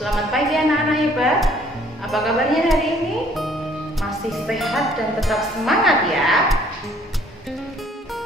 Selamat pagi anak-anak hebat. Apa kabarnya hari ini? Masih sehat dan tetap semangat ya.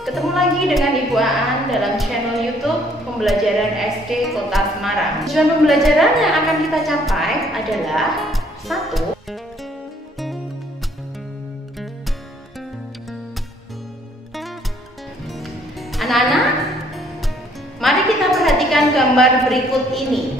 Ketemu lagi dengan Ibu Aan dalam channel YouTube Pembelajaran SD Kota Semarang. Tujuan pembelajaran yang akan kita capai adalah 1. Anak-anak, mari kita perhatikan gambar berikut ini.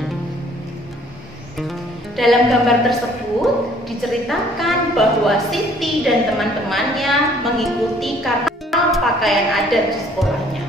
Dalam gambar tersebut diceritakan bahwa Siti dan teman-temannya mengikuti karnaval pakaian adat di sekolahnya.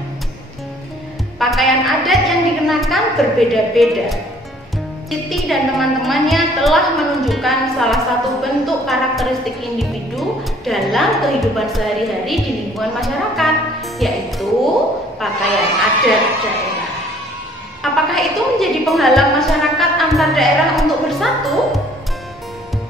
Pakaian adat yang dikenakan berbeda-beda. Siti dan teman-temannya telah menunjukkan salah satu bentuk karakteristik individu dalam kehidupan sehari-hari di lingkungan masyarakat, yaitu pakaian adat daerah. Apakah itu menjadi penghalang masyarakat antar daerah untuk bersatu?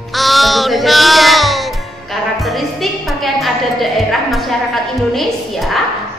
Tentu saja tidak. Karakteristik pakaian adat daerah masyarakat Indonesia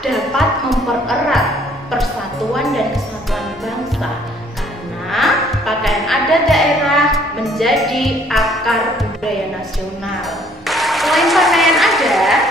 dapat mempererat persatuan dan kesatuan bangsa karena pakaian adat daerah menjadi akar budaya nasional. Selain pakaian adat,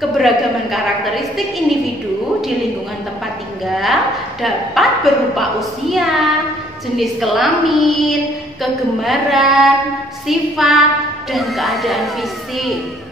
keberagaman karakteristik individu di lingkungan tempat tinggal dapat berupa usia, jenis kelamin, kegemaran, sifat, dan keadaan fisik.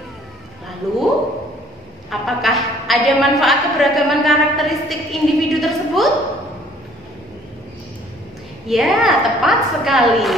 Lalu, apakah ada manfaat keberagaman karakteristik individu tersebut? Ya, tepat sekali.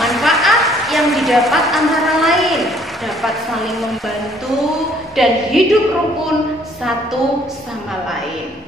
Manfaat yang didapat antara lain dapat saling membantu dan hidup rukun satu sama lain.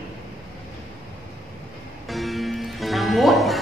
Namun,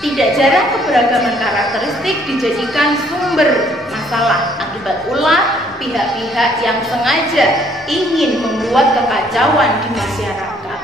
tidak jarang keberagaman karakteristik dijadikan sumber masalah akibat ulah pihak-pihak yang sengaja ingin membuat kekacauan di masyarakat.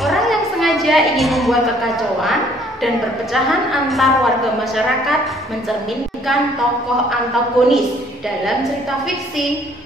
Orang yang sengaja ingin membuat kekacauan dan perpecahan antar warga masyarakat mencerminkan tokoh antagonis dalam cerita fiksi.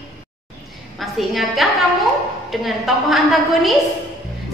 Masih ingatkah kamu dengan tokoh antagonis?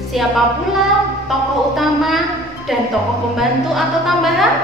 Siapa pula tokoh utama dan tokoh pembantu atau tambahan?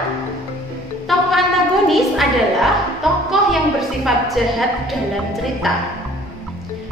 Tokoh antagonis adalah tokoh yang bersifat jahat dalam cerita.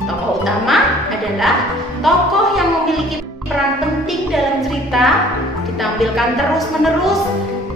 Tokoh utama adalah tokoh yang memiliki peran penting dalam cerita, ditampilkan terus-menerus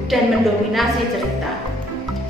dan mendominasi cerita.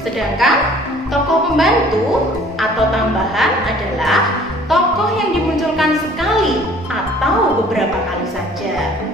Sedangkan tokoh pembantu atau tambahan adalah tokoh yang dimunculkan sekali atau beberapa kali saja.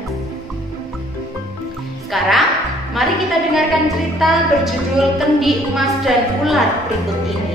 Sekarang, mari kita dengarkan cerita berjudul Kendi Emas dan Ular berikut ini.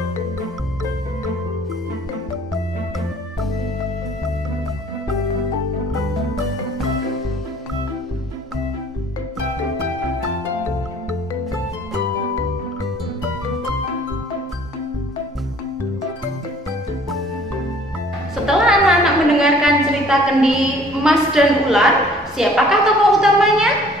Setelah anak-anak mendengarkan cerita Kendi Emas dan Ular, siapakah tokoh utamanya?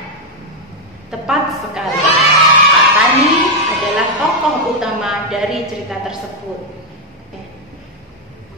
Tepat sekali, Pak Tani adalah tokoh utama dari cerita tersebut.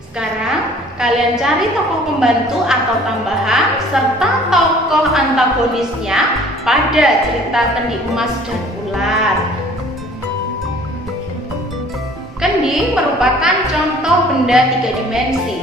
Sekarang, kalian cari tokoh pembantu atau tambahan serta tokoh antagonisnya pada cerita Kendi Emas dan Ular. Kendi merupakan contoh benda 3 dimensi.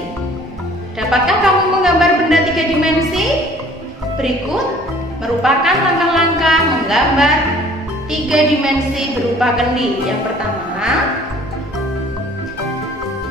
Dapatkah kamu menggambar benda 3 dimensi? Berikut merupakan langkah-langkah menggambar 3 dimensi berupa kendi. Yang pertama,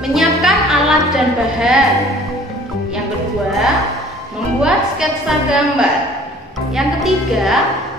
menyiapkan alat dan bahan. Yang kedua, membuat sketsa gambar. Yang ketiga,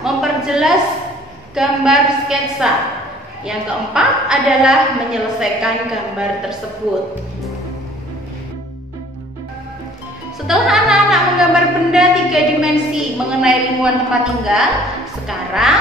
memperjelas gambar sketsa. Yang keempat adalah menyelesaikan gambar tersebut. Setelah anak-anak menggambar benda 3 dimensi mengenai lingkungan tempat tinggal, sekarang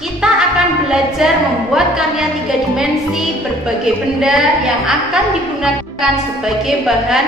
kita akan belajar membuat karya 3 dimensi berbagai benda yang akan digunakan sebagai bahan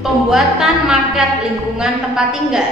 pembuatan maket lingkungan tempat tinggal.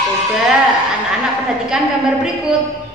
Coba anak-anak perhatikan gambar berikut.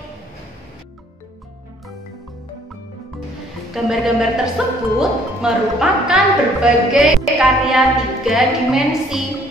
Gambar-gambar tersebut merupakan berbagai karya 3 dimensi.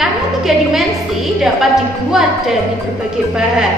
Karya 3 dimensi dapat dibuat dari berbagai bahan.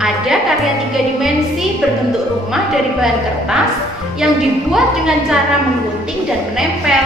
Ada karya 3 dimensi berbentuk rumah dari bahan kertas yang dibuat dengan cara menggunting dan menempel.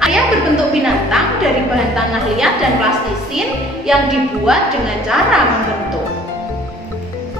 Karya berbentuk binatang dari bahan tanah liat dan plastisin yang dibuat dengan cara membentuk.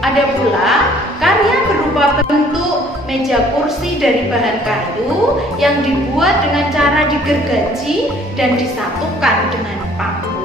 Ada pula karya berupa bentuk meja kursi dari bahan kayu yang dibuat dengan cara digergaji dan disatukan dengan paku.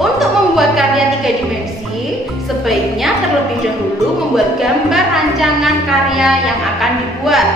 Untuk membuat karya 3 dimensi, sebaiknya terlebih dahulu membuat gambar rancangan karya yang akan dibuat,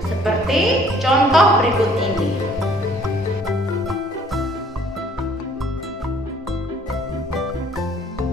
seperti contoh berikut ini.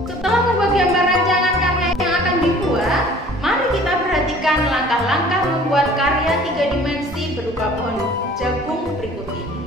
Setelah membuat gambar rancangan karya yang akan dibuat, mari kita perhatikan langkah-langkah membuat karya 3 dimensi berupa pohon jagung berikut ini.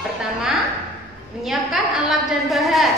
Pertama, menyiapkan alat dan bahan.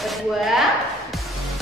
Kedua,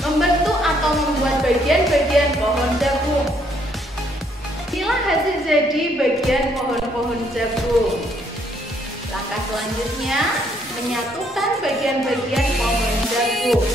membentuk atau membuat bagian-bagian pohon jagung. Inilah hasil jadi bagian pohon-pohon jagung. Langkah selanjutnya, menyatukan bagian-bagian pohon jagung.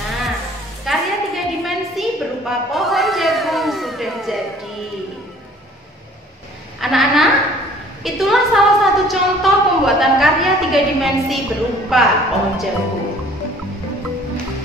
Nah, karya 3 dimensi berupa pohon jagung sudah jadi. Anak-anak, itulah salah satu contoh pembuatan karya 3 dimensi berupa pohon jagung.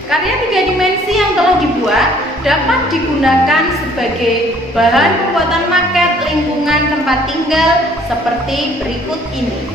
Karya 3 dimensi yang telah dibuat dapat digunakan sebagai bahan pembuatan maket lingkungan tempat tinggal seperti berikut ini.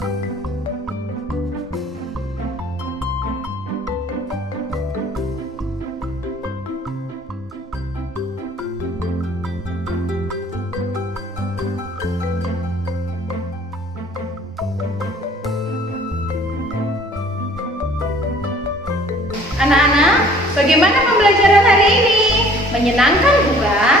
Anak-anak, bagaimana pembelajaran hari ini? Menyenangkan bukan?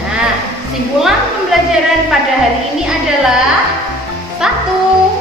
Nah, simpulan pembelajaran pada hari ini adalah 1.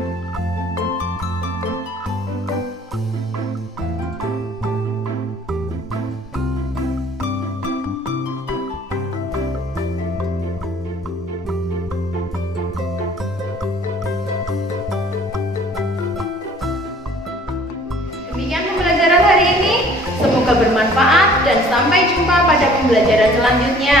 Demikian pembelajaran hari ini, semoga bermanfaat dan sampai jumpa pada pembelajaran selanjutnya.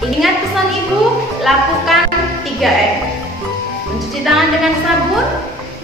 Ingat pesan ibu, lakukan 3M. Mencuci tangan dengan sabun,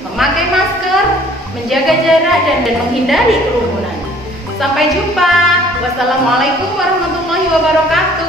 memakai masker, menjaga jarak dan menghindari kerumunan. Sampai jumpa. Wassalamualaikum warahmatullahi wabarakatuh.